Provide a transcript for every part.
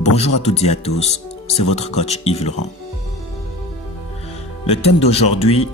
Bonjour à toutes et à tous, c'est votre coach Yves Laurent. Le thème d'aujourd'hui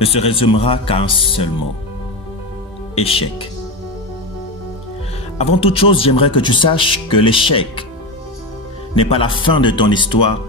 ne se résumera qu'à un seul mot: échec. Avant toute chose, j'aimerais que tu saches que l'échec n'est pas la fin de ton histoire,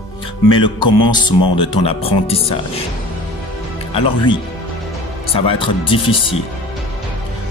mais le commencement de ton apprentissage. Alors oui, ça va être difficile.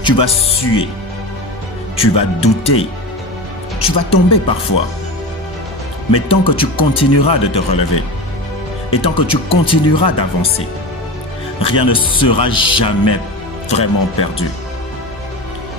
Tu vas suer, tu vas douter, tu vas tomber parfois. Mais tant que tu continueras de te relever et tant que tu continueras d'avancer, rien ne sera jamais vraiment perdu.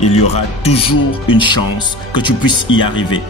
Il y aura toujours une chance que tu puisses y arriver.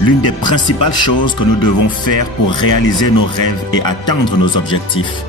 L'une des principales choses que nous devons faire pour réaliser nos rêves et atteindre nos objectifs,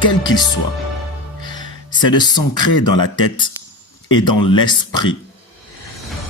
quels qu'ils soient, c'est de s'ancrer dans la tête et dans l'esprit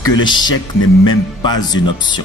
que l'échec n'est même pas une option,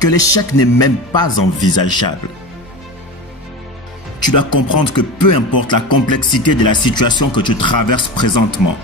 que l'échec n'est même pas envisageable. Tu dois comprendre que peu importe la complexité de la situation que tu traverses présentement,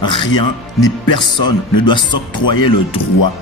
rien ni personne ne doit s'octroyer le droit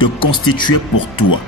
de constituer pour toi,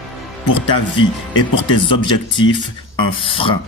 pour ta vie et pour tes objectifs un frein.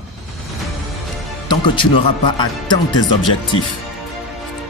Tant que tu n'auras pas atteint tes objectifs,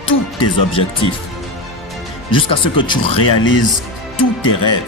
tous tes objectifs, jusqu'à ce que tu réalises tous tes rêves,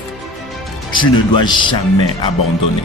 tu ne dois jamais abandonner.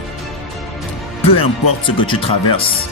Peu importe ce que tu traverses,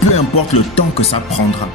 peu importe le temps que ça prendra,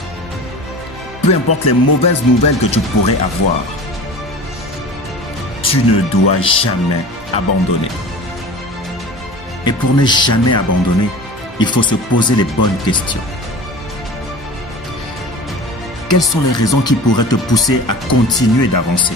peu importe les mauvaises nouvelles que tu pourrais avoir, tu ne dois jamais abandonner. Et pour ne jamais abandonner, il faut se poser les bonnes questions. Quelles sont les raisons qui pourraient te pousser à continuer d'avancer?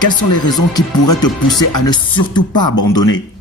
Quelles sont les raisons qui pourraient te pousser à ne surtout pas abandonner?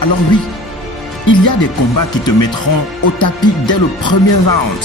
Alors oui, il y a des combats qui te mettront au tapis dès le premier round.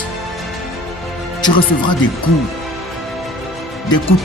Tu recevras des coups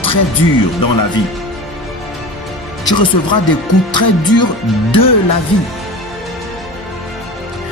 très durs dans la vie. Tu recevras des coups très durs de la vie.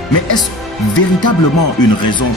Mais est-ce véritablement une raison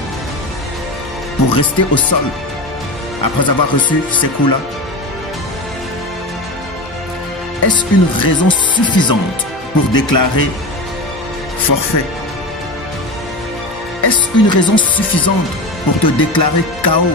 pour rester au sol après avoir reçu ces coups-là? Est-ce une raison suffisante pour déclarer forfait? Est-ce une raison suffisante pour te déclarer KO?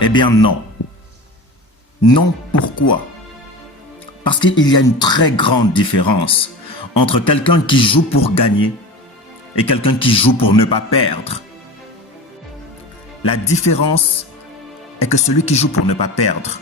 Eh bien non. Non, pourquoi? Parce qu'il y a une très grande différence entre quelqu'un qui joue pour gagner et quelqu'un qui joue pour ne pas perdre. La différence est que celui qui joue pour ne pas perdre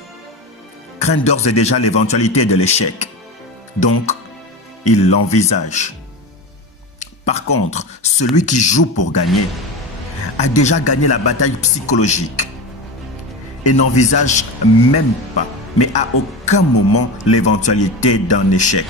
craint d'ores et déjà l'éventualité de l'échec. Donc, il l'envisage. Par contre, celui qui joue pour gagner a déjà gagné la bataille psychologique et n'envisage même pas, mais à aucun moment, l'éventualité d'un échec.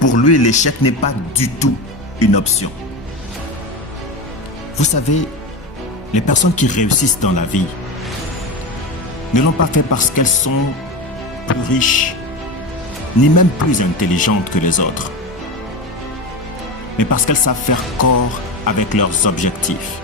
Pour lui, l'échec n'est pas du tout une option. Vous savez, les personnes qui réussissent dans la vie ne l'ont pas fait parce qu'elles sont plus riches, ni même plus intelligentes que les autres, mais parce qu'elles savent faire corps avec leurs objectifs.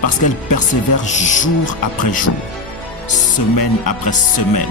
Parce qu'elles persévèrent jour après jour, semaine après semaine,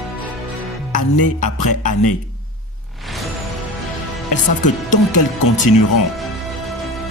année après année. Elles savent que tant qu'elles continueront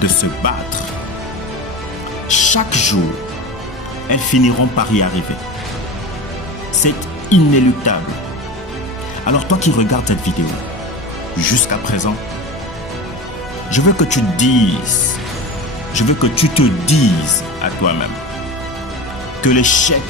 de se battre, chaque jour, elles finiront par y arriver. C'est inéluctable. Alors toi qui regardes cette vidéo, jusqu'à présent, je veux que tu te dises à toi-même que l'échec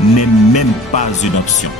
n'est même pas une option.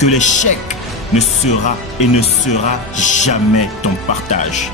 Que l'échec ne sera et ne sera jamais ton partage.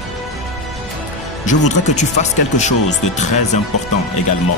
Je voudrais que tu fasses quelque chose de très important également.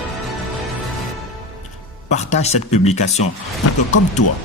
Partage cette publication pour que, comme toi,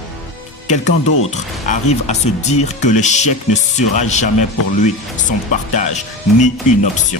quelqu'un d'autre arrive à se dire que l'échec ne sera jamais pour lui son partage ni une option.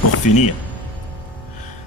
Pour finir,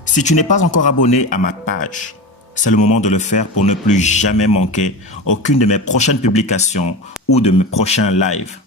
si tu n'es pas encore abonné à ma page, c'est le moment de le faire pour ne plus jamais manquer aucune de mes prochaines publications ou de mes prochains lives.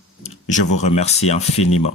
Je vous remercie infiniment.